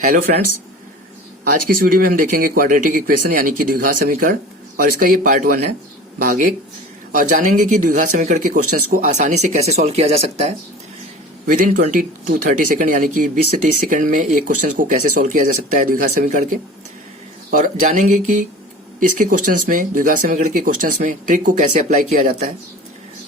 Hello friends, आज की इस वीडियो में हम देखेंगे क्वाड्रेटिक इक्वेशन यानी कि द्विघात समीकरण और इसका ये पार्ट 1 है, भाग 1। और जानेंगे कि द्विघात समीकरण के क्वेश्चंस को आसानी से कैसे सॉल्व किया जा सकता है। विद इन 20 to 30 सेकंड यानी कि 20 से 30 सेकंड में एक क्वेश्चन को कैसे सॉल्व किया जा सकता है द्विघात समीकरण के। और जानेंगे कि इसके क्वेश्चंस में, द्विघात समीकरण के क्वेश्चंस में ट्रिक को कैसे अप्लाई किया जाता है।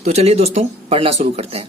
तो चलिए दोस्तों, पढ़ना शुरू करते हैं।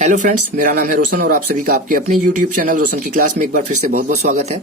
हेलो फ्रेंड्स, मेरा नाम है रोशन और आप सभी का आपके अपने यूट्यूब चैनल रोशन की क्लास में एक बार फिर से बहुत बहुत स्वागत है।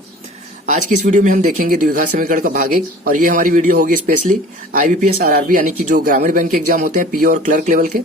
आज की इस वीडियो में हम देखेंगे द्विघात समीकरण का भाग 1 और ये हमारी वीडियो होगी स्पेशली IBPS RRB यानी कि जो ग्रामीण बैंक के एग्जाम होते हैं PO और क्लर्क लेवल के,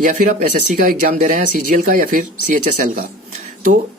या फिर आप SSC का एग्जाम दे रहे हैं, CGL का या फिर CHSL का। तो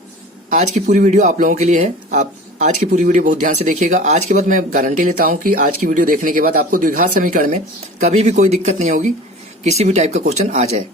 आज की पूरी वीडियो आप लोगों के लिए है। आप आज की पूरी वीडियो बहुत ध्यान से देखिएगा। आज के बाद मैं गारंटी लेता हूं कि आज की वीडियो देखने के बाद आपको द्विघात समीकरण में कभी भी कोई दिक्कत नहीं होगी, किसी भी टाइप का क्वेश्चन आ जाए।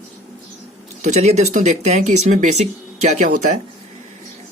तो चलिए दोस्तों, देखते हैं कि इसमें बेसिक क्या क्या होता है।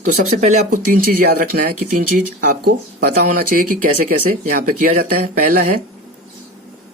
तो सबसे पहले आपको 3 चीज याद रखना है कि 3 चीज आपको पता होना चाहिए कि कैसे कैसे यहाँ पे किया जाता है। पहला है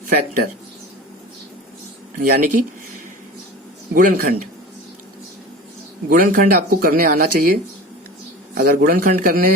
फैक्टर यानी कि गुणनखंड। गुणनखंड आपको करने आना चाहिए। अगर गुणनखंड करने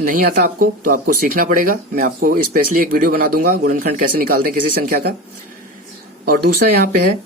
नहीं आता आपको तो आपको सीखना पड़ेगा। मैं आपको स्पेशली एक वीडियो बना दूंगा गुणनखंड कैसे निकालते हैं किसी संख्या का। और दूसरा यहाँ पे है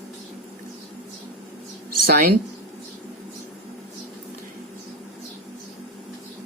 साइन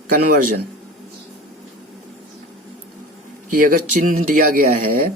कन्वर्जन, कि अगर चिन्ह दिया गया है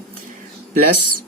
प्लस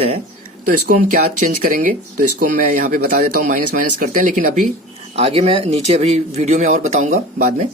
है तो इसको हम क्या चेंज करेंगे। तो इसको मैं यहाँ पे बता देता हूँ, माइनस माइनस करते हैं, लेकिन अभी आगे मैं नीचे अभी वीडियो में और बताऊंगा बाद में।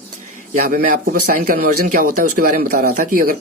यहाँ पे मैं आपको बस साइन कन्वर्जन क्या होता है उसके बारे में बता रहा था कि अगर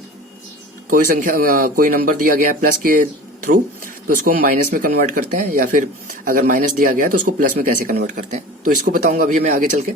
कोई नंबर दिया गया है प्लस के थ्रू तो उसको हम माइनस में कन्वर्ट करते हैं, या फिर अगर माइनस दिया गया है तो उसको प्लस में कैसे कन्वर्ट करते हैं, तो इसको बताऊंगा अभी मैं आगे चल के।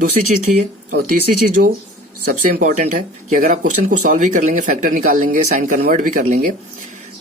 दूसरी चीज थी ये। और तीसरी चीज जो सबसे इंपॉर्टेंट है कि अगर आप क्वेश्चन को सॉल्व भी कर लेंगे, फैक्टर निकाल लेंगे, साइन कन्वर्ट भी कर लेंगे,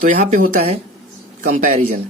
तो यहां पे होता है कंपैरिजन।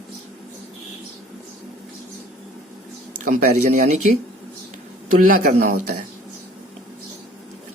कंपैरिजन यानी कि तुलना करना होता है।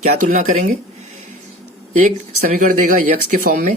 क्या तुलना करेंगे? एक समीकरण देगा यक्स के फॉर्म में,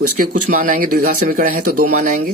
उसके कुछ मान आएंगे, द्विघात समीकरण है तो 2 मान आएंगे,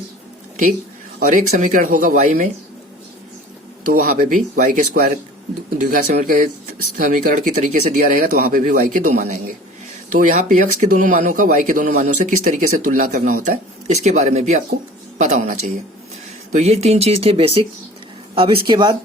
ठीक। और एक समीकरण होगा y में, तो वहां पे भी y के स्क्वायर द्विघात समीकरण की तरीके से दिया रहेगा तो वहां पे भी y के 2 मान आएंगे। तो यहाँ पे x के दोनों मानों का y के दोनों मानों से किस तरीके से तुलना करना होता है इसके बारे में भी आपको पता होना चाहिए। तो ये 3 चीज थे बेसिक। अब इसके बाद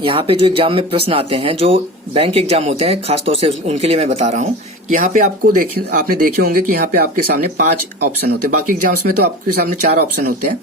यहाँ पे जो एग्जाम में प्रश्न आते हैं, जो बैंक एग्जाम होते हैं खासतौर से उनके लिए मैं बता रहा हूँ कि यहाँ पे आपने देखे होंगे कि यहाँ पे आपके सामने 5 ऑप्शन होते हैं। बाकी एग्जाम्स में तो आपके सामने 4 ऑप्शन होते हैं,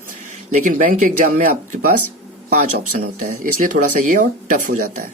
लेकिन बैंक के एग्जाम में आपके पास 5 ऑप्शन होते हैं, इसलिए थोड़ा सा ये और टफ हो जाता है।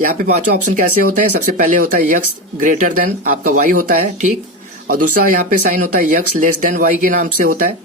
यहाँ पे 5 ऑप्शन कैसे होते हैं? सबसे पहले होता है यक्स ग्रेटर देन आपका वाई होता है, ठीक। और दूसरा यहाँ पे साइन होता है यक्स लेस देन वाई के नाम से होता है।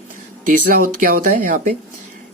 तीसरा क्या होता है यहाँ पे?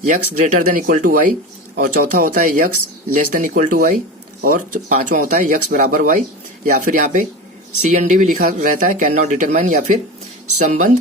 X greater than equal to y. और चौथा होता है x less than equal to y. और 5वां होता है यक्स बराबर वाई, या फिर यहाँ पे CND भी लिखा रहता है, कैन नॉट डिटरमाइन, या फिर संबंध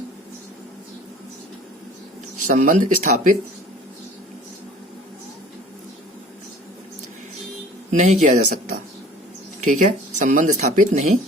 स्थापित नहीं किया जा सकता, ठीक है। संबंध स्थापित नहीं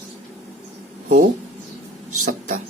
हो सकता,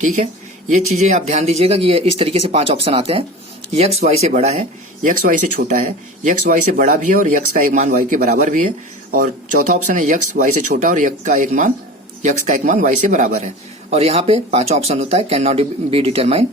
ठीक है। ये चीजें आप ध्यान दीजिएगा कि इस तरीके से 5 ऑप्शन आते हैं। यक्स वाई से बड़ा है, यक्स वाई से छोटा है, यक्स वाई से बड़ा भी है और यक्स का एक मान वाई के बराबर भी है। और चौथा ऑप्शन है यक्स वाई से छोटा और यक्स का एक मान वाई से बराबर है। और यहाँ पे 5वां ऑप्शन होता है कैन नॉट बी डिटरमाइन।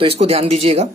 तो इसको ध्यान दीजिएगा।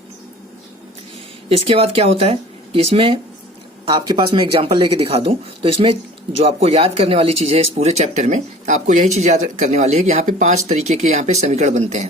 इसके बाद क्या होता है कि इसमें आपके पास मैं एग्जाम्पल लेके दिखा दूं, तो इसमें जो आपको याद करने वाली चीज है इस पूरे चैप्टर में, आपको यही चीज याद करने वाली है कि यहाँ पे 5 तरीके के यहाँ पे समीकरण बनते हैं,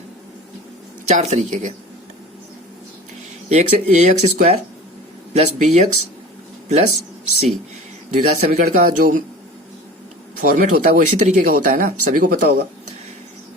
4 तरीके के। एक से ax square plus bx plus c। द्विघात समीकरण का जो फॉर्मेट होता है वो इसी तरीके का होता है ना, सभी को पता होगा,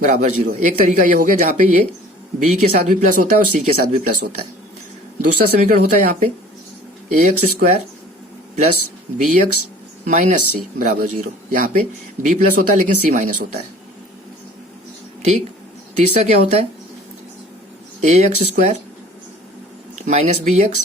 बराबर 0। एक तरीका ये हो गया जहां पे ये b के साथ भी प्लस होता है और c के साथ भी प्लस होता है। दूसरा समीकरण होता है यहाँ पे ax square plus bx minus c बराबर 0। यहाँ पे b प्लस होता है लेकिन c माइनस होता है, ठीक। तीसरा क्या होता है? ax square minus bx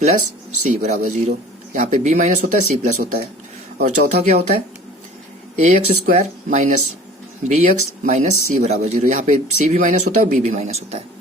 plus c बराबर 0। यहाँ पे b माइनस होता है, c प्लस होता है। और चौथा क्या होता है? ax square minus B X minus C बराबर 0। यहाँ पे सी भी माइनस होता है और बी भी माइनस होता है।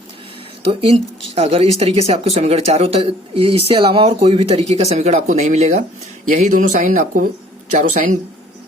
तो इन अगर इस तरीके से आपको समीकरण चारों इससे अलावा और कोई भी तरीके का समीकरण आपको नहीं मिलेगा। यही दोनों साइन आपको चारों साइन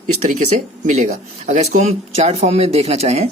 इस तरीके से मिलेगा। अगर इसको हम चार्ट फॉर्म में देखना चाहें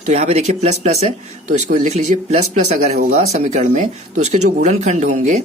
तो यहाँ पे देखिए प्लस प्लस है, तो इसको लिख लीजिए प्लस प्लस अगर होगा समीकरण में तो उसके जो गुणनखंड होंगे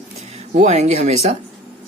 वो आएंगे हमेशा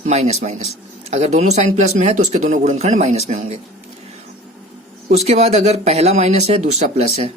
माइनस माइनस। अगर दोनों साइन प्लस में है तो उसके दोनों गुणनखंड माइनस में होंगे। उसके बाद अगर पहला माइनस है दूसरा प्लस है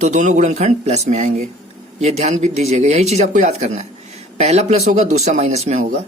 तो दोनों गुणनखंड प्लस में आएंगे। ये ध्यान भी दीजिएगा, यही चीज आपको याद करना है। पहला प्लस होगा दूसरा माइनस में होगा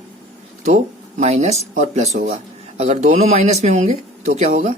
तो माइनस और प्लस होगा। अगर दोनों माइनस में होंगे तो क्या होगा,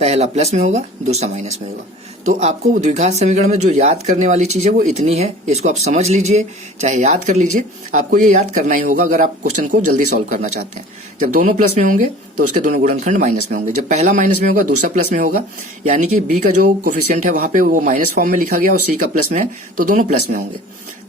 पहला प्लस में होगा दूसरा माइनस में होगा। तो आपको द्विघात समीकरण में जो याद करने वाली चीज है वो इतनी है, इसको आप समझ लीजिए चाहे याद कर लीजिए। आपको ये याद करना ही होगा अगर आप क्वेश्चन को जल्दी सॉल्व करना चाहते हैं। जब दोनों प्लस में होंगे तो उसके दोनों गुणनखंड माइनस में होंगे। जब पहला माइनस में होगा दूसरा प्लस में होगा, यानी कि बी का जो कोफिशिएंट है वहां पे वो माइनस फॉर्म में लिखा गया और सी का प्लस में है तो दोनों प्लस में होंगे।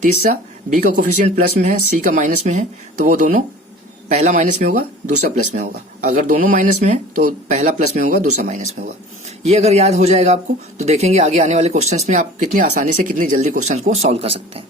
तीसरा, बी का कोफिशिएंट प्लस में है सी का माइनस में है तो वो दोनों, पहला माइनस में होगा दूसरा प्लस में होगा। अगर दोनों माइनस में है तो पहला प्लस में होगा दूसरा माइनस में होगा। ये अगर याद हो जाएगा आपको तो देखेंगे आगे आने वाले क्वेश्चंस में आप कितनी आसानी से कितनी जल्दी क्वेश्चंस को सॉल्व कर सकते हैं।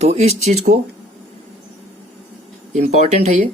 तो इस चीज को इंपॉर्टेंट है ये,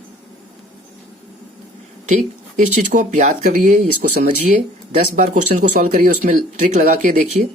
ठीक। इस चीज को आप याद करिए, इसको समझिए, 10 बार क्वेश्चन को सॉल्व करिए, उसमें ट्रिक लगा के देखिए।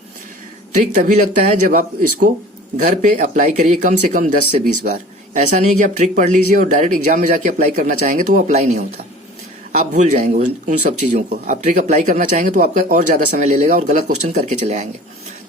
ट्रिक तभी लगता है जब आप इसको घर पे अप्लाई करिए कम से कम 10 से 20 बार। ऐसा नहीं है कि आप ट्रिक पढ़ लीजिए और डायरेक्ट एग्जाम में जाके अप्लाई करना चाहेंगे तो वो अप्लाई नहीं होता, आप भूल जाएंगे उन सब चीजों को। आप ट्रिक अप्लाई करना चाहेंगे तो आपका और ज्यादा समय ले लेगा और गलत क्वेश्चन करके चले आएंगे।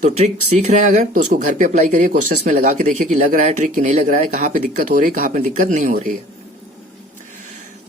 तो ट्रिक सीख रहे हैं अगर तो उसको घर पे अप्लाई करिए, क्वेश्चंस में लगा के देखिए कि लग रहा है ट्रिक कि नहीं लग रहा है, कहाँ पे दिक्कत हो रही है कहाँ पे दिक्कत नहीं हो रही है।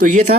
तो ये था,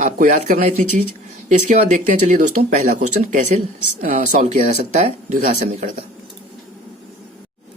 आपको याद करना इतनी चीज। इसके बाद देखते हैं, चलिए दोस्तों, पहला क्वेश्चन कैसे सॉल्व किया जा सकता है द्विघात समीकरण का।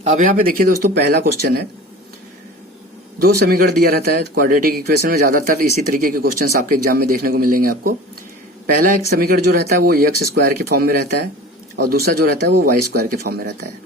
अब यहाँ पे देखिए दोस्तों, पहला क्वेश्चन है, दो समीकरण दिया रहता है क्वाड्रेटिक इक्वेशन में। ज्यादातर इसी तरीके के क्वेश्चंस आपके एग्जाम में देखने को मिलेंगे आपको। पहला एक समीकरण जो रहता है वो एक्स स्क्वायर के फॉर्म में रहता है और दूसरा जो रहता है वो वाई स्क्वायर के फॉर्म में रहता है।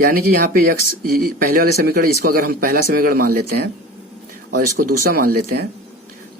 यानी कि यहाँ पे एक्स, पहले वाले समीकरण, इसको अगर हम पहला समीकरण मान लेते हैं और इसको दूसरा मान लेते हैं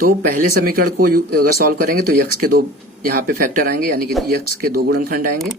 तो पहले समीकरण को अगर सॉल्व करेंगे तो एक्स के दो यहाँ पे फैक्टर आएंगे, यानी कि एक्स के दो गुणनखंड आएंगे,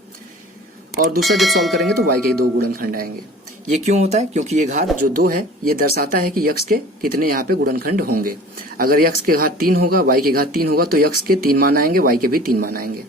और दूसरा जब सॉल्व करेंगे तो वाई के दो गुणनखंड आएंगे। ये क्यों होता है, क्योंकि ये घात जो 2 है ये दर्शाता है कि यक्स के कितने यहाँ पे गुणनखंड होंगे। अगर यक्स के घात 3 होगा, वाई के घात 3 होगा तो यक्स के 3 मान आएंगे, वाई के भी 3 मान आएंगे।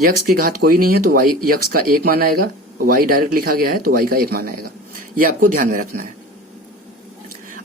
यक्स के घात कोई नहीं है तो वाई, यक्स का 1 मान आएगा, वाई डायरेक्ट लिखा गया है तो वाई का 1 मान आएगा। ये आपको ध्यान में रखना है।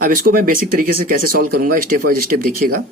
अब इसको मैं बेसिक तरीके से कैसे सॉल्व करूंगा, स्टेप बाय स्टेप देखिएगा।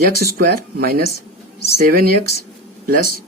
X square minus 7x plus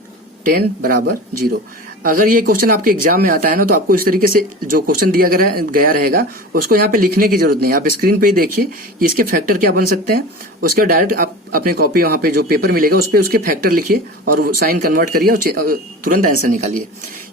10 बराबर 0। अगर ये क्वेश्चन आपके एग्जाम में आता है ना तो आपको इस तरीके से जो क्वेश्चन दिया गया रहेगा उसको यहाँ पे लिखने की जरूरत नहीं है। आप स्क्रीन पे ही देखिए कि इसके फैक्टर क्या बन सकते हैं, उसके बाद डायरेक्ट आप अपने कॉपी वहाँ पे जो पेपर मिलेगा उस पर उसके फैक्टर लिखिए और साइन कन्वर्ट करिए और तुरंत आंसर निकालिए।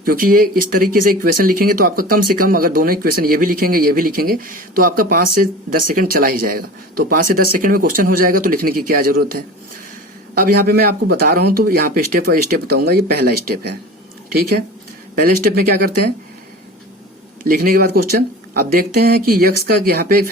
क्योंकि ये इस तरीके से इक्वेशन लिखेंगे तो आपका कम से कम, अगर दोनों इक्वेशन ये भी लिखेंगे तो आपका 5 से 10 सेकंड चला ही जाएगा। तो 5 से 10 सेकंड में क्वेश्चन हो जाएगा तो लिखने की क्या जरूरत है। अब यहाँ पे मैं आपको बता रहा हूँ तो यहाँ पे स्टेप बाय स्टेप बताऊंगा। ये पहला स्टेप है, ठीक है। पहले स्टेप में क्या करते हैं, लिखने के बाद क्वेश्चन। अब देखते हैं कि यक्स का यहाँ पे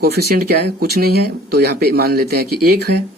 कोफिशिएंट क्या है, कुछ नहीं है तो यहाँ पे मान लेते हैं कि 1 है।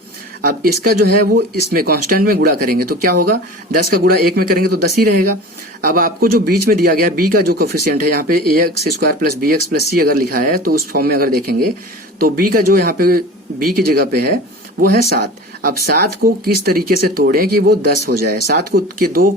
अब इसका जो है वो इसमें कांस्टेंट में गुणा करेंगे तो क्या होगा, 10 का गुणा 1 में करेंगे तो 10 ही रहेगा। अब आपको जो बीच में दिया गया बी का जो कोफिशिएंट है, यहाँ पे ax square plus B X plus C अगर लिखा है तो उस फॉर्म में अगर देखेंगे तो बी का जो यहाँ पे बी की जगह पे है वो है 7। अब 7 को किस तरीके से तोड़ें कि वो 10 हो जाए। 7 को के दो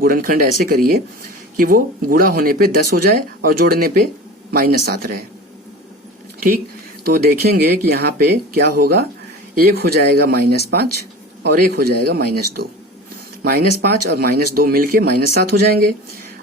गुणनखंड ऐसे करिए कि वो गुणा होने पे 10 हो जाए और जोड़ने पे -7 रहे, ठीक। तो देखेंगे कि यहाँ पे क्या होगा, एक हो जाएगा -5 और एक हो जाएगा -2। -5 और -2 मिलके -7 हो जाएंगे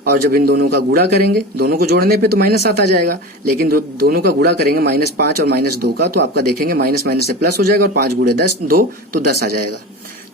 और जब इन दोनों का गुणा करेंगे, दोनों को जोड़ने पे तो -7 आ जाएगा, लेकिन दोनों का गुणा करेंगे -5 और -2 का तो आपका देखेंगे माइनस माइनस से प्लस हो जाएगा और 5 गुणे 2 तो 10 आ जाएगा।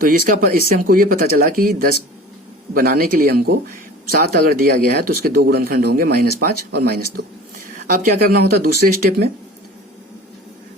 तो इससे हमको ये पता चला कि 10 बनाने के लिए हमको 7 अगर दिया गया है तो उसके दो गुणनखंड होंगे -5 और -2। अब क्या करना होता है दूसरे स्टेप में,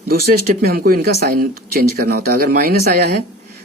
दूसरे स्टेप में हमको इनका साइन चेंज करना होता है। अगर माइनस आया है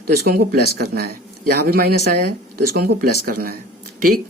तो इसको हमको प्लस करना है, यहाँ भी माइनस आया है तो इसको हमको प्लस करना है, ठीक।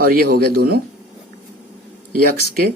और ये हो गया दोनों यक्स के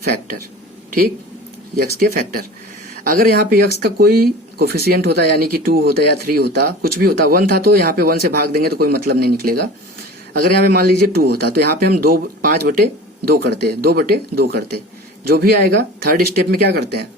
फैक्टर, ठीक, यक्स के फैक्टर। अगर यहाँ पे x का कोई कोफिशिएंट होता यानी कि 2 होता या 3 होता, कुछ भी होता, 1 था तो यहाँ पे 1 से भाग देंगे तो कोई मतलब नहीं निकलेगा। अगर यहाँ पे मान लीजिए 2 होता तो यहाँ पे हम 5/2 करते, 2/2 करते। जो भी आएगा थर्ड स्टेप में क्या करते हैं,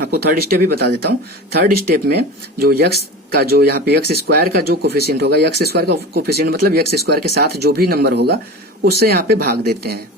आपको थर्ड स्टेप ही बता देता हूँ। थर्ड स्टेप में जो x का जो यहाँ पे x स्क्वायर का जो कोफिशिएंट होगा, x स्क्वायर का कोफिशिएंट मतलब x स्क्वायर के साथ जो भी नंबर होगा उससे यहाँ पे भाग देते हैं,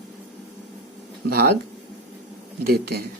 भाग देते हैं।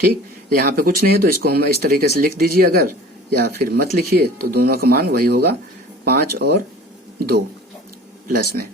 ठीक, यहाँ पे कुछ नहीं है तो इसको हम इस तरीके से लिख दीजिए अगर, या फिर मत लिखिए तो दोनों का मान वही होगा 5 और 2 प्लस में।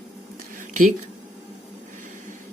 ठीक,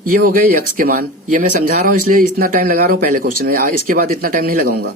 ये हो गए x के मान। ये मैं समझा रहा हूँ इसलिए इतना टाइम लगा रहा हूँ पहले क्वेश्चन में, इसके बाद इतना टाइम नहीं लगाऊंगा।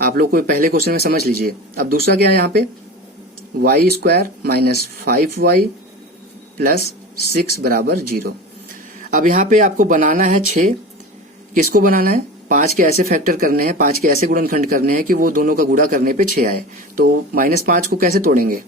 आप लोग को पहले क्वेश्चन में समझ लीजिए। अब दूसरा क्या है यहाँ पे, y square minus 5y plus 6 बराबर 0। अब यहाँ पे आपको बनाना है 6। किसको बनाना है, 5 के ऐसे फैक्टर करने हैं, 5 के ऐसे गुणनखंड करने हैं कि वो दोनों का गुणा करने पे 6 आए। तो -5 को कैसे तोड़ेंगे,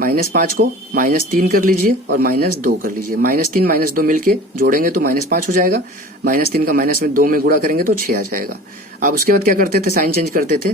-5 को -3 कर लीजिए और -2 कर लीजिए। -3 -2 मिलके जोड़ेंगे तो -5 हो जाएगा। -3 का -2 में गुणा करेंगे तो 6 आ जाएगा। अब उसके बाद क्या करते थे, साइन चेंज करते थे,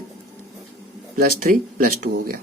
+3 +2 हो गया।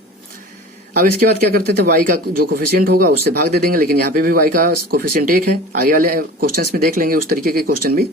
अब इसके बाद क्या करते थे, y का जो कोफिशिएंट होगा उससे भाग दे देंगे, लेकिन यहाँ पे भी y का कोफिशिएंट 1 है। आगे वाले क्वेश्चंस में देख लेंगे उस तरीके के क्वेश्चन भी,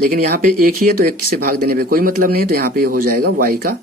लेकिन यहाँ पे 1 ही है तो 1 से भाग देने पे कोई मतलब नहीं है। तो यहाँ पे हो जाएगा y का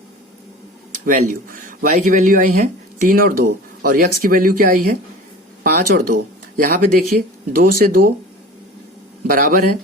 वैल्यू, y की वैल्यू आई है 3 और 2, और x की वैल्यू क्या आई है 5 और 2। यहाँ पे देखिए 2 से 2 बराबर है,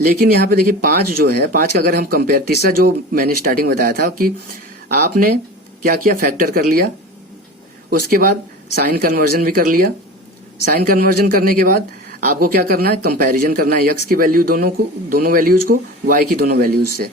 लेकिन यहाँ पे देखिए 5 जो है, 5 का अगर हम कंपेयर, तीसरा जो मैंने स्टार्टिंग बताया था कि आपने क्या किया, फैक्टर कर लिया, उसके बाद साइन कन्वर्जन भी कर लिया। साइन कन्वर्जन करने के बाद आपको क्या करना है, कंपैरिजन करना है x की वैल्यू दोनों वैल्यूज को y की दोनों वैल्यूज से।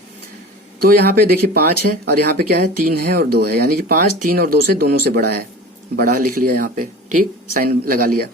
तो यहाँ पे देखिए 5 है और यहाँ पे क्या है 3 है और 2 है, यानी कि 5 3 और 2 से दोनों से बड़ा है, बड़ा लिख लिया यहाँ पे। ठीक, साइन लगा लिया।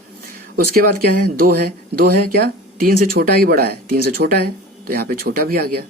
उसके बाद क्या है, 2 है, 2 है क्या 3 से छोटा ही बड़ा है, 3 से छोटा है तो यहाँ पे छोटा भी आ गया।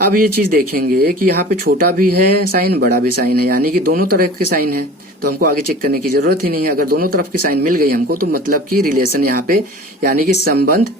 अब ये चीज देखेंगे कि यहाँ पे छोटा भी है साइन, बड़ा भी साइन है, यानी कि दोनों तरफ के साइन है, तो हमको आगे चेक करने की जरूरत ही नहीं है। अगर दोनों तरफ की साइन मिल गई हमको तो मतलब कि रिलेशन यहाँ पे, यानी कि संबंध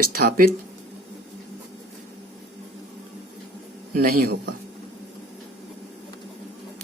स्थापित नहीं होगा।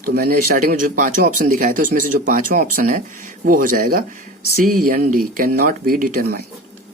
तो मैंने स्टार्टिंग में जो 5वां ऑप्शन दिखाया था उसमें से जो 5वां ऑप्शन है वो हो जाएगा C&D, can not be determine.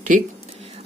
ठीक,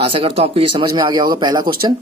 आशा करता हूं आपको ये समझ में आ गया होगा पहला क्वेश्चन।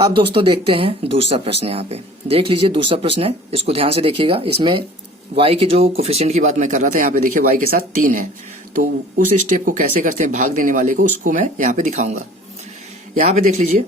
अब दोस्तों देखते हैं दूसरा प्रश्न। यहाँ पे देख लीजिए, दूसरा प्रश्न है, इसको ध्यान से देखिएगा। इसमें y के जो कोफिशिएंट की बात मैं कर रहा था, यहाँ पे देखिए y के साथ 3 है, तो उस स्टेप को कैसे करते हैं भाग देने वाले को, उसको मैं यहाँ पे दिखाऊंगा। यहाँ पे देख लीजिए,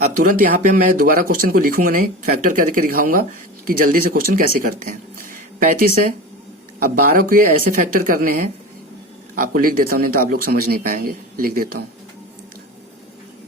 अब तुरंत यहाँ पे मैं दोबारा क्वेश्चन को लिखूंगा नहीं, फैक्टर करके दिखाऊंगा कि जल्दी से क्वेश्चन कैसे करते हैं। 35 है, अब 12 को ये ऐसे फैक्टर करने हैं, आपको लिख देता हूं नहीं तो आप लोग समझ नहीं पाएंगे, लिख देता हूं।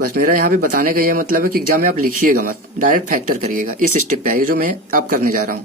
बस मेरा यहाँ पे बताने का ये मतलब है कि एग्जाम में आप लिखिएगा मत, डायरेक्ट फैक्टर करिएगा। इस स्टेप पे आइए जो मैं आप करने जा रहा हूं।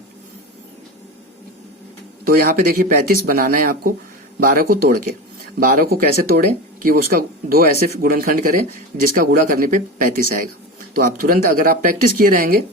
तो यहाँ पे देखिए 35 बनाना है आपको 12 को तोड़ के। 12 को कैसे तोड़े कि उसका 2 ऐसे गुणनखंड करें जिसका गुणा करने पे 35 आएगा। तो आप तुरंत अगर आप प्रैक्टिस किए रहेंगे,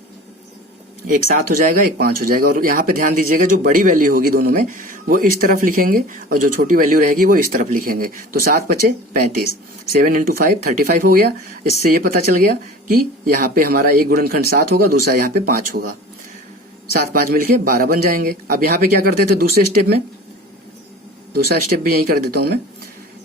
एक 7 हो जाएगा, एक 5 हो जाएगा। और यहाँ पे ध्यान दीजिएगा, जो बड़ी वैल्यू होगी दोनों में वो इस तरफ लिखेंगे और जो छोटी वैल्यू रहेगी वो इस तरफ लिखेंगे। तो 7 5 35, 7 × 5 35 हो गया। इससे ये पता चल गया कि यहाँ पे हमारा एक गुणनखंड 7 होगा, दूसरा यहाँ पे 5 होगा। 7 5 मिलके 12 बन जाएंगे। अब यहाँ पे क्या करते थे दूसरे स्टेप में, दूसरा स्टेप भी यही कर देता हूँ मैं,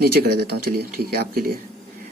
नीचे कर देता हूँ, चलिए ठीक है आपके लिए।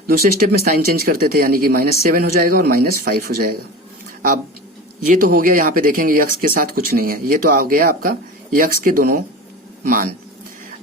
दूसरे स्टेप में साइन चेंज करते थे, यानी कि -7 हो जाएगा और -5 हो जाएगा। अब ये तो हो गया, यहाँ पे देखेंगे x के साथ कुछ नहीं है, ये तो आ गया आपका x के दोनों मान।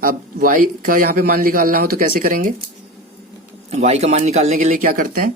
अब y का यहाँ पे मान निकालना हो तो कैसे करेंगे, y का मान निकालने के लिए क्या करते हैं,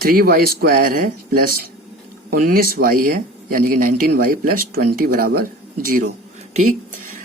3y² है प्लस 19y है, यानी कि 19y प्लस 20 बराबर 0। ठीक,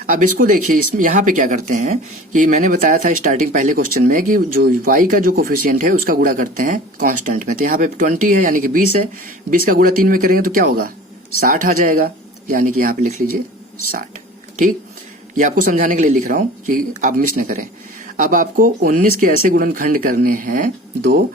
अब इसको देखिए, इसमें यहाँ पे क्या करते हैं कि मैंने बताया था स्टार्टिंग पहले क्वेश्चन में कि जो y का जो कोफिशिएंट है उसका गुणा करते हैं कांस्टेंट में। तो यहाँ पे 20 है, यानी कि 20 है, 20 का गुणा 3 में करेंगे तो क्या होगा 60 आ जाएगा, यानी कि यहाँ पे लिख लीजिए 60। ठीक, ये आपको समझाने के लिए लिख रहा हूँ कि आप मिस न करें। अब आपको 19 के ऐसे गुणनखंड करने हैं 2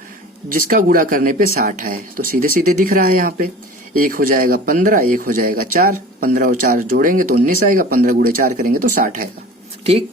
जिसका गुणा करने पे 60 है, तो सीधे सीधे दिख रहा है यहाँ पे। एक हो जाएगा 15, एक हो जाएगा 4, 15 और 4 जोड़ेंगे तो 19 आएगा, 15 × 4 करेंगे तो 60 आएगा। ठीक,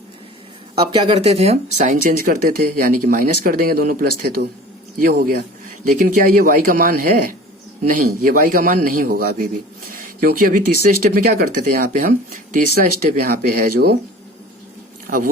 अब क्या करते थे हम, साइन चेंज करते थे, यानी कि माइनस कर देंगे, दोनों प्लस थे तो ये हो गया। लेकिन क्या ये y का मान है? नहीं, ये y का मान नहीं होगा अभी भी, क्योंकि अभी तीसरे स्टेप में क्या करते थे, यहाँ पे हम तीसरा स्टेप यहाँ पे है जो, अब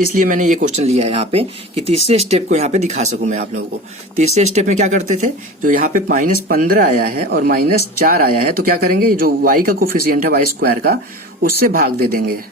इसलिए मैंने ये क्वेश्चन लिया है यहाँ पे कि तीसरे स्टेप को यहाँ पे दिखा सकूं मैं आप लोगों को। तीसरे स्टेप में क्या करते थे, जो यहाँ पे -15 आया है और -4 आया है, तो क्या करेंगे, जो y का कोफिशिएंट है y² का, उससे भाग दे देंगे।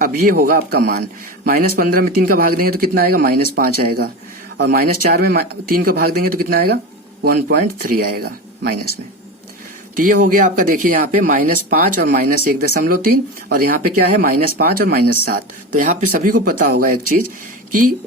अब ये होगा आपका मान, -15 में 3 का भाग देंगे तो कितना आएगा, -5 आएगा, और -4 में 3 का भाग देंगे तो कितना आएगा, 1.3 आएगा माइनस में। तो ये हो गया आपका, देखिए यहाँ पे -5 और -1.3, और यहाँ पे क्या है, -5 और -7। तो यहाँ पे सभी को पता होगा एक चीज कि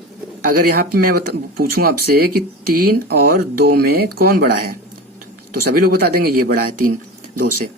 अगर यहाँ पे मैं पूछूं आपसे कि 3 और 2 में कौन बड़ा है, तो सभी लोग बता देंगे ये बड़ा है 3 2 से।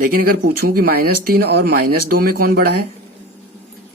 लेकिन अगर पूछूं कि -3 और -2 में कौन बड़ा है,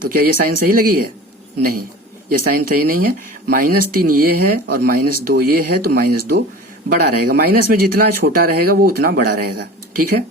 तो क्या ये साइन सही लगी है? नहीं, ये साइन सही नहीं है। -3 ये है और -2 ये है, तो -2 बड़ा रहेगा। माइनस में जितना छोटा रहेगा वो उतना बड़ा रहेगा, ठीक है।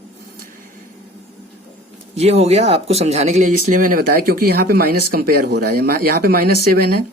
ये हो गया आपको समझाने के लिए, इसलिए मैंने बताया क्योंकि यहाँ पे माइनस कंपेयर हो रहा है। यहाँ पे -7 है,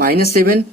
-7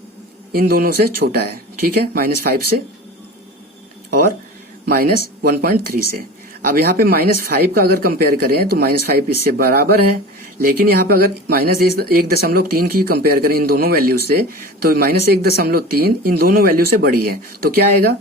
इन दोनों से छोटा है, ठीक है, -5 से और -1.3 से। अब यहाँ पे -5 का अगर कंपेयर करें तो -5 इससे बराबर है, लेकिन यहाँ पे अगर -1.3 की कंपेयर करें इन दोनों वैल्यू से, तो -1.3 इन दोनों वैल्यू से बड़ी है। तो क्या आएगा,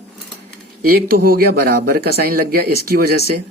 एक तो हो गया बराबर का साइन लग गया इसकी वजह से,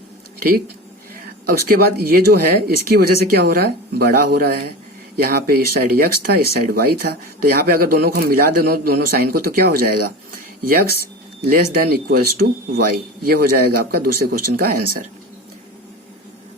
ठीक। अब उसके बाद ये जो है इसकी वजह से क्या हो रहा है, बड़ा हो रहा है। यहाँ पे इस साइड x था, इस साइड y था, तो यहाँ पे अगर दोनों को हम मिला दें दोनों साइन को, तो क्या हो जाएगा, x < y। ये हो जाएगा आपका दूसरे क्वेश्चन का आंसर।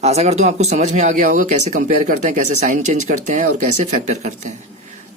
आशा करता हूँ आपको समझ में आ गया होगा कैसे कंपेयर करते हैं, कैसे साइन चेंज करते हैं और कैसे फैक्टर करते हैं।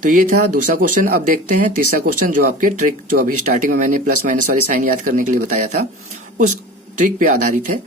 तो ये था दूसरा क्वेश्चन। अब देखते हैं तीसरा क्वेश्चन, जो आपके ट्रिक, जो अभी स्टार्टिंग में मैंने प्लस माइनस वाली साइन याद करने के लिए बताया था, उस ट्रिक पे आधारित है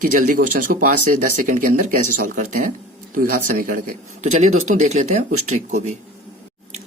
कि जल्दी क्वेश्चंस को 5 से 10 सेकंड के अंदर कैसे सॉल्व करते हैं द्विघात समीकरण के। तो चलिए दोस्तों देख लेते हैं उस ट्रिक को भी।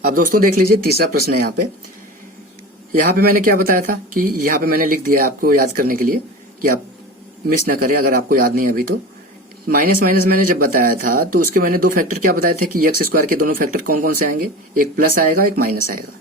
अब दोस्तों देख लीजिए तीसरा प्रश्न है यहाँ पे मैंने क्या बताया था कि यहाँ पे मैंने लिख दिया आपको याद करने के लिए कि आप मिस ना करें अगर आपको याद नहीं अभी तो। माइनस मैंने जब बताया था तो उसके मैंने 2 फैक्टर क्या बताए थे कि x² के दोनों फैक्टर कौन कौन से आएंगे, एक प्लस आएगा एक माइनस आएगा।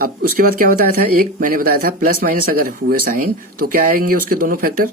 अब उसके बाद क्या बताया था, एक मैंने बताया था प्लस माइनस अगर हुए साइन तो क्या आएंगे उसके दोनों फैक्टर,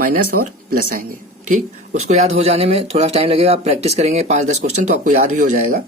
माइनस और प्लस आएंगे, ठीक। उसको याद हो जाने में थोड़ा टाइम लगेगा, आप प्रैक्टिस करेंगे 5-10 क्वेश्चन तो आपको याद भी हो जाएगा।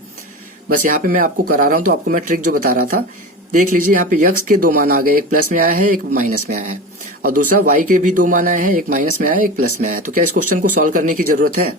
बस यहाँ पे मैं आपको करा रहा हूँ, तो आपको मैं ट्रिक जो बता रहा था देख लीजिए। यहाँ पे x के 2 मान आ गए, एक प्लस में आया है एक माइनस में आया है, और दूसरा y के भी 2 मान आए हैं, एक माइनस में आया एक प्लस में आया है। तो क्या इस क्वेश्चन को सॉल्व करने की जरूरत है?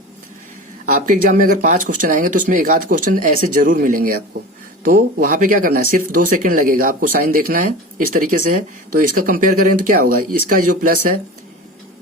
आपके एग्जाम में अगर 5 क्वेश्चन आएंगे तो उसमें एक आध क्वेश्चन ऐसे जरूर मिलेंगे आपको। तो वहां पे क्या करना है, सिर्फ 2 सेकंड लगेगा, आपको साइन देखना है, इस तरीके से है। तो इसका कंपेयर करें तो क्या होगा, इसका जो प्लस है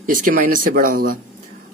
इसके माइनस से बड़ा होगा,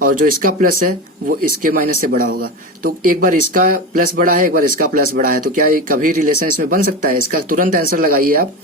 और जो इसका प्लस है वो इसके माइनस से बड़ा होगा। तो एक बार इसका प्लस बड़ा है, एक बार इसका प्लस बड़ा है, तो क्या कभी रिलेशन इसमें बन सकता है? इसका तुरंत आंसर लगाइए आप,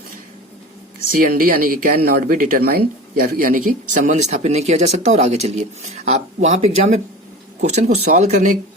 CND यानी कि कैन नॉट बी डिटरमाइन, यानी कि संबंध स्थापित नहीं किया जा सकता। और आगे चलिए, आप वहां पे एग्जाम में क्वेश्चन को सॉल्व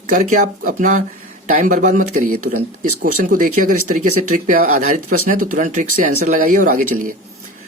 करके आप अपना टाइम बर्बाद मत करिए, तुरंत इस क्वेश्चन को देखिए। अगर इस तरीके से ट्रिक पे आधारित प्रश्न है तो तुरंत ट्रिक से आंसर लगाइए और आगे चलिए।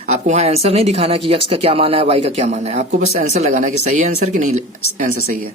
आपको वहां आंसर नहीं दिखाना कि x का क्या माना है, y का क्या माना है, आपको बस आंसर लगाना है कि सही आंसर कि नहीं आंसर सही है।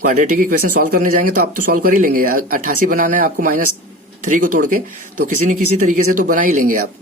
क्वाड्रेटिक इक्वेशन सॉल्व करने जाएंगे तो आप तो सॉल्व कर ही लेंगे। 88 बनाना है आपको -3 को तोड़ के, तो किसी न किसी तरीके से तो बना ही लेंगे आप,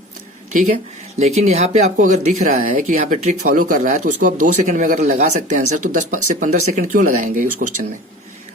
ठीक है। लेकिन यहाँ पे आपको अगर दिख रहा है कि यहाँ पे ट्रिक फॉलो कर रहा है तो उसको आप 2 सेकंड में अगर लगा सकते हैं आंसर, तो 10 से 15 सेकंड क्यों लगाएंगे उस क्वेश्चन में?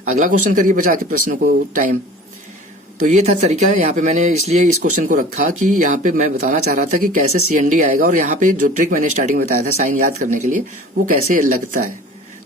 अगला क्वेश्चन करिए बचा के प्रश्नों को टाइम। तो ये था तरीका। यहाँ पे मैंने इसलिए इस क्वेश्चन को रखा कि यहाँ पे मैं बताना चाह रहा था कि कैसे CND आएगा, और यहाँ पे जो ट्रिक मैंने स्टार्टिंग में बताया था साइन याद करने के लिए, वो कैसे लगता है।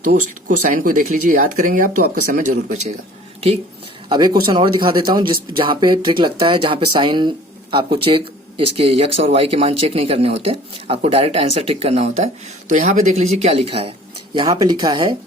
तो उसको साइन को देख लीजिए, याद करेंगे आप तो आपका समय जरूर बचेगा, ठीक। अब एक क्वेश्चन और दिखा देता हूँ जहाँ पे ट्रिक लगता है, जहाँ पे साइन आपको चेक, इसके x और y के मान चेक नहीं करने होते, आपको डायरेक्ट आंसर टिक करना होता है। तो यहाँ पे देख लीजिए क्या लिखा है। यहाँ पे लिखा है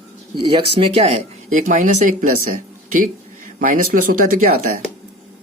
x में क्या है, एक माइनस है एक प्लस है, ठीक। माइनस प्लस होता है तो क्या आता है,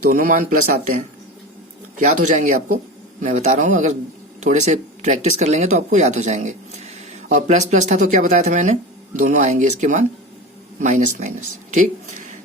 दोनों मान प्लस आते हैं। याद हो जाएंगे आपको, मैं बता रहा हूँ, अगर थोड़े से प्रैक्टिस कर लेंगे तो आपको याद हो जाएंगे। और प्लस प्लस था तो क्या बताया था मैंने, दोनों आएंगे इसके मान माइनस माइनस, ठीक।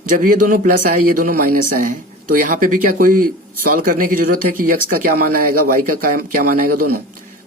जब ये दोनों प्लस आए ये दोनों माइनस आए हैं, तो यहाँ पे भी क्या कोई सॉल्व करने की जरूरत है कि x का क्या मान आएगा, y का क्या मान आएगा, दोनों?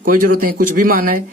कोई जरूरत नहीं, कुछ भी मान है।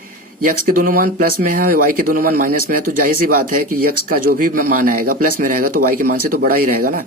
x के दोनों मान प्लस में है, y के दोनों मान माइनस में है, तो जाहिर सी बात है कि x का जो भी मान आएगा प्लस में रहेगा तो y के मान से तो बड़ा ही रहेगा ना।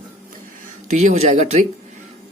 तो ये हो जाएगा ट्रिक।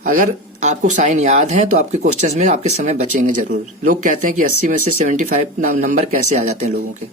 अगर आपको साइन याद है तो आपके क्वेश्चंस में आपके समय बचेंगे जरूर। लोग कहते हैं कि 80 में से 75 नंबर कैसे आ जाते हैं लोगों के,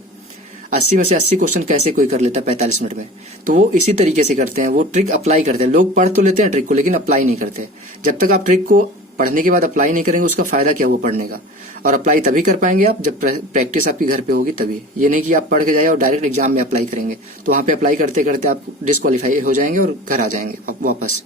80 में से 80 क्वेश्चन कैसे कोई कर लेता है 45 मिनट में। तो वो इसी तरीके से करते हैं, वो ट्रिक अप्लाई करते हैं। लोग पढ़ तो लेते हैं ट्रिक को, लेकिन अप्लाई नहीं करते। जब तक आप ट्रिक को पढ़ने के बाद अप्लाई नहीं करेंगे, उसका फायदा क्या वो पढ़ने का। और अप्लाई तभी कर पाएंगे आप जब प्रैक्टिस आपकी घर पे होगी तभी। ये नहीं कि आप पढ़ के जाए और डायरेक्ट एग्जाम में अप्लाई करेंगे, तो वहां पे अप्लाई करते करते आप डिस्क्वालीफाई हो जाएंगे और घर आ जाएंगे वापस।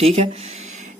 ठीक है,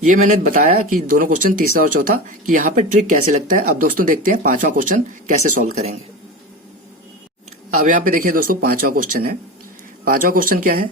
ये मैंने बताया कि दोनों क्वेश्चन, तीसरा और चौथा, कि यहाँ पे ट्रिक कैसे लगता है। अब दोस्तों देखते हैं पांचवा क्वेश्चन कैसे सॉल्व करेंगे। अब यहाँ पे देखिए दोस्तों, पांचवा क्वेश्चन है। पांचवा क्वेश्चन क्या है,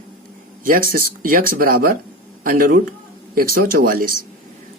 यक्स बराबर अंडर रूट 144,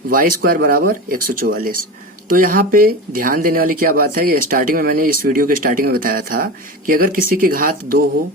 वाई स्क्वायर बराबर 144। तो यहाँ पे ध्यान देने वाली क्या बात है, ये स्टार्टिंग में मैंने इस वीडियो के स्टार्टिंग में बताया था कि अगर किसी की घात 2 हो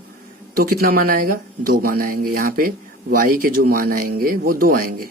तो कितना मान आएगा, 2 मान आएंगे। यहाँ पे y के जो मान आएंगे वो 2 आएंगे।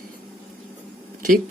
ठीक,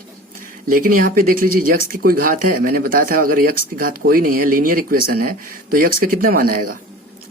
लेकिन यहाँ पे देख लीजिए यक्स की कोई घात है। मैंने बताया था अगर यक्स की घात कोई नहीं है, लीनियर इक्वेशन है, तो यक्स का कितना मान आएगा,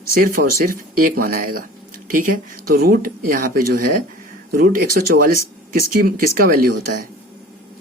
सिर्फ और सिर्फ 1 मान आएगा। ठीक है, तो रूट यहाँ पे जो है रूट 144 किसका वैल्यू होता है,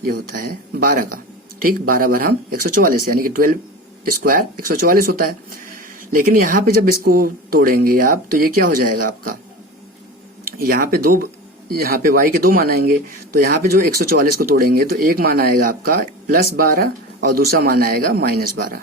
ये होता है 12 का। ठीक, 12 बराबर 144 यानी कि 12 स्क्वायर 144 होता है। लेकिन यहाँ पे जब इसको तोड़ेंगे आप तो ये क्या हो जाएगा आपका, यहाँ पे y के 2 मान आएंगे। तो यहाँ पे जो 144 को तोड़ेंगे तो एक मान आएगा आपका +12 और दूसरा मान आएगा -12।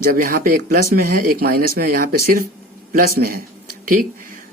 जब यहाँ पे एक प्लस में है एक माइनस में है, यहाँ पे सिर्फ प्लस में है। ठीक,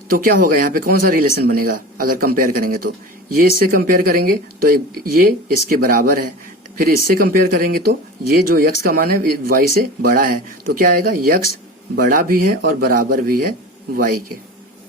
तो क्या होगा, यहाँ पे कौन सा रिलेशन बनेगा अगर कंपेयर करेंगे तो ये इससे कंपेयर करेंगे तो ये इसके बराबर है, फिर इससे कंपेयर करेंगे तो ये जो x का मान है y से बड़ा है, तो क्या आएगा, x बड़ा भी है और बराबर भी है y के।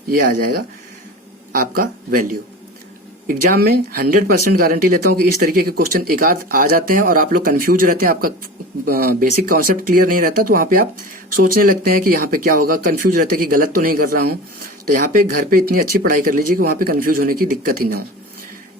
ये आ जाएगा आपका वैल्यू। एग्जाम में 100% गारंटी लेता हूं कि इस तरीके के क्वेश्चन एक आध आ जाते हैं और आप लोग कंफ्यूज रहते हैं, आपका बेसिक कॉन्सेप्ट क्लियर नहीं रहता, तो वहां पे आप सोचने लगते हैं कि यहाँ पे क्या होगा, कंफ्यूज रहते हैं कि गलत तो नहीं कर रहा हूं। तो यहाँ पे घर पे इतनी अच्छी पढ़ाई कर लीजिए कि वहां पे कंफ्यूज होने की दिक्कत ही ना हो।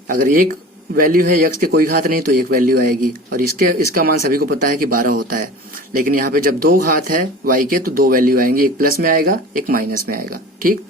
अगर एक वैल्यू है यक्स के कोई घात नहीं तो एक वैल्यू आएगी, और इसका मान सभी को पता है कि 12 होता है। लेकिन यहाँ पे जब 2 घात है y के तो 2 वैल्यू आएंगी, एक प्लस में आएगा एक माइनस में आएगा। ठीक,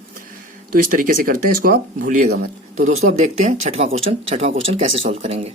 तो इस तरीके से करते हैं, इसको आप भूलिएगा मत। तो दोस्तों अब देखते हैं छठवां क्वेश्चन कैसे सॉल्व करेंगे।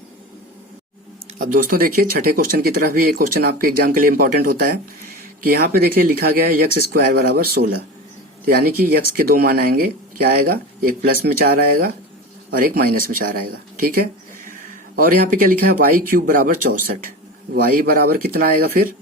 अब दोस्तों देखिए छठे क्वेश्चन की तरफ भी एक क्वेश्चन आपके एग्जाम के लिए इंपॉर्टेंट होता है कि यहाँ पे देखिए लिखा गया है यक्स स्क्वायर बराबर 16, तो यानी कि यक्स के 2 मान आएंगे, क्या आएगा, एक प्लस में 4 आएगा और एक माइनस में 4 आएगा। ठीक है, और यहाँ पे क्या लिखा है, वाई क्यूब बराबर 64, वाई बराबर कितना आएगा, फिर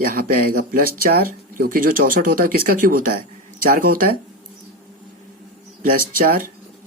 यहाँ पे आएगा +4, क्योंकि जो 64 होता है किसका क्यूब होता है, 4 का होता है, +4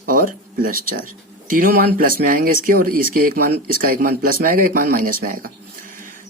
और +4, तीनों मान प्लस में आएंगे इसके, और इसका एक मान प्लस में आएगा, एक मान माइनस में आएगा।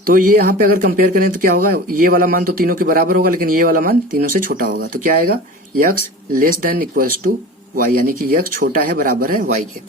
तो ये यहाँ पे अगर कंपेयर करें तो क्या होगा, ये वाला मान तो तीनों के बराबर होगा, लेकिन ये वाला मान तीनों से छोटा होगा। तो क्या आएगा, x < y, यानी कि x छोटा है बराबर है y के।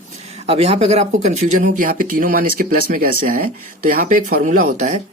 अब यहाँ पे अगर आपको कंफ्यूजन हो कि यहाँ पे तीनों मान इसके प्लस में कैसे आए, तो यहाँ पे एक फॉर्मूला होता है।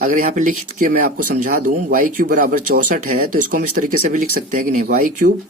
अगर यहाँ पे लिख के मैं आपको समझा दूं, वाई क्यूब बराबर 64 है, तो इसको हम इस तरीके से भी लिख सकते हैं कि नहीं, वाई क्यूब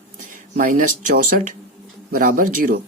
माइनस 64 बराबर 0।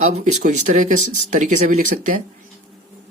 अब इसको इस तरीके से भी लिख सकते हैं,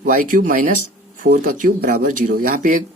वाई क्यूब माइनस 4 का क्यूब बराबर 0। यहाँ पे एक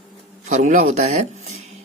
फार्मूला होता है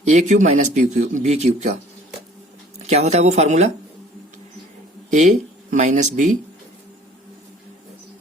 ए क्यूब माइनस बी क्यूब का। क्या होता है वो फार्मूला, ए माइनस बी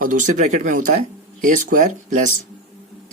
और दूसरे ब्रैकेट में होता है A square plus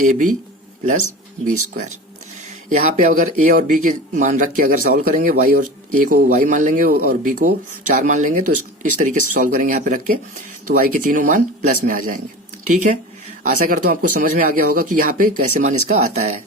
A B plus B square. यहाँ पे अगर ए और बी के मान रख के अगर सॉल्व करेंगे, वाई और ए को वाई मान लेंगे और बी को 4 मान लेंगे, तो इस तरीके से सॉल्व करेंगे यहाँ पे रख के, तो वाई के तीनों मान प्लस में आ जाएंगे। ठीक है, आशा करता हूँ आपको समझ में आ गया होगा कि यहाँ पे कैसे मान इसका आता है।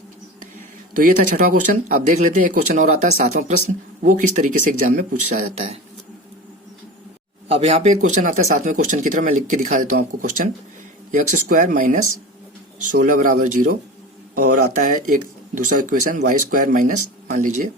तो ये था छठवां क्वेश्चन। अब देख लेते हैं एक क्वेश्चन और आता है, 7वां प्रश्न, वो किस तरीके से एग्जाम में पूछा जाता है। अब यहाँ पे एक क्वेश्चन आता है 7वें क्वेश्चन की तरह, मैं लिख के दिखा देता हूँ आपको क्वेश्चन। एक्स स्क्वायर माइनस 16 बराबर 0, और आता है एक दूसरा इक्वेशन वाई स्क्वायर माइनस मान लीजिए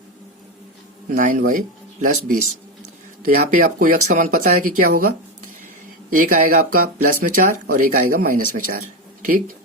9y प्लस 20। तो यहाँ पे आपको यक्स का मान पता है कि क्या होगा, एक आएगा आपका प्लस में 4 और एक आएगा माइनस में 4। ठीक,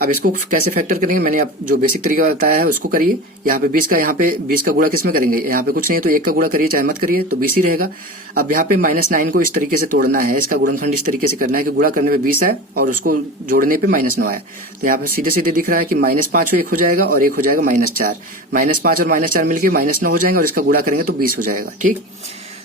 अब इसको कैसे फैक्टर करेंगे, मैंने आप जो बेसिक तरीका बताया है उसको करिए। यहाँ पे 20 का गुणा किस में करेंगे, यहाँ पे कुछ नहीं है तो 1 का गुणा करिए, चाहे मत करिए, तो 20 ही रहेगा। अब यहाँ पे -9 को इस तरीके से तोड़ना है, इसका गुणनखंड इस तरीके से करना है कि गुणा करने पे 20 है और उसको जोड़ने पे -9 आया। तो यहाँ पे सीधे सीधे दिख रहा है कि -5 एक हो जाएगा और एक हो जाएगा -4, -5 और -4 मिलकर -9 हो जाएंगे और इसका गुणा करेंगे तो 20 हो जाएगा। ठीक,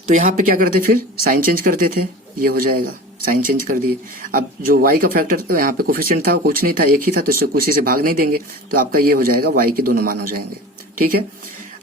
तो यहाँ पे क्या करते, फिर साइन चेंज करते थे, ये हो जाएगा साइन चेंज कर दिए। अब जो y का फैक्टर यहाँ पे कोफिशिएंट था वो कुछ नहीं था, एक ही था, तो इससे किसी से भाग नहीं देंगे, तो आपका ये हो जाएगा y के दोनों मान हो जाएंगे। ठीक है,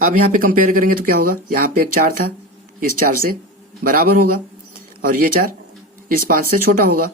अब यहाँ पे कंपेयर करेंगे तो क्या होगा, यहाँ पे एक 4 था, इस 4 से बराबर होगा, और ये 4 इस 5 से छोटा होगा।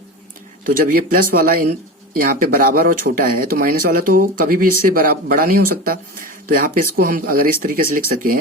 तो जब ये प्लस वाला यहाँ पे बराबर और छोटा है, तो माइनस वाला तो कभी भी इससे बड़ा नहीं हो सकता। तो यहाँ पे इसको हम अगर इस तरीके से लिख सके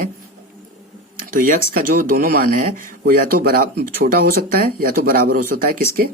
तो यक्स का जो दोनों मान है वो या तो छोटा हो सकता है या तो बराबर हो सकता है किसके,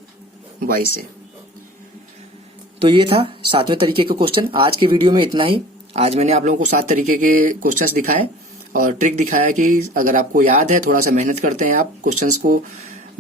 y से। तो ये था 7वें तरीके का क्वेश्चन। आज के वीडियो में इतना ही। आज मैंने आप लोगों को 7 तरीके के क्वेश्चंस दिखाए और ट्रिक दिखाया कि अगर आपको याद है, थोड़ा सा मेहनत करते हैं आप क्वेश्चंस को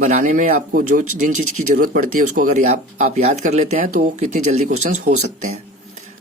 बनाने में, आपको जिन चीज की जरूरत पड़ती है उसको अगर आप याद कर लेते हैं तो कितनी जल्दी क्वेश्चंस हो सकते हैं।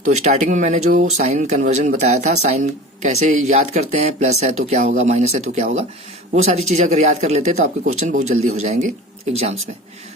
तो स्टार्टिंग में मैंने जो साइन कन्वर्जन बताया था, साइन कैसे याद करते हैं, प्लस है तो क्या होगा, माइनस है तो क्या होगा, वो सारी चीजें अगर याद कर लेते हैं तो आपके क्वेश्चन बहुत जल्दी हो जाएंगे एग्जाम्स में।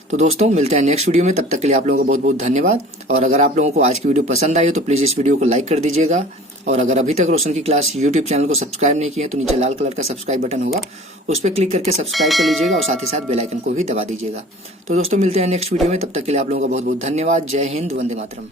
तो दोस्तों मिलते हैं नेक्स्ट वीडियो में, तब तक के लिए आप लोगों को बहुत बहुत धन्यवाद। और अगर आप लोगों को आज की वीडियो पसंद आई हो तो प्लीज इस वीडियो को लाइक कर दीजिएगा, और अगर अभी तक रोशन की क्लास यूट्यूब चैनल को सब्सक्राइब नहीं किया तो नीचे लाल कलर का सब्सक्राइब बटन होगा, उस पर क्लिक करके सब्सक्राइब कर लीजिएगा और साथ ही साथ बेल आइकन को भी दबा दीजिएगा। तो दोस्तों मिलते हैं नेक्स्ट वीडियो में, तब तक के लिए आप लोगों का बहुत बहुत धन्यवाद। जय हिंद, वंदे मातरम।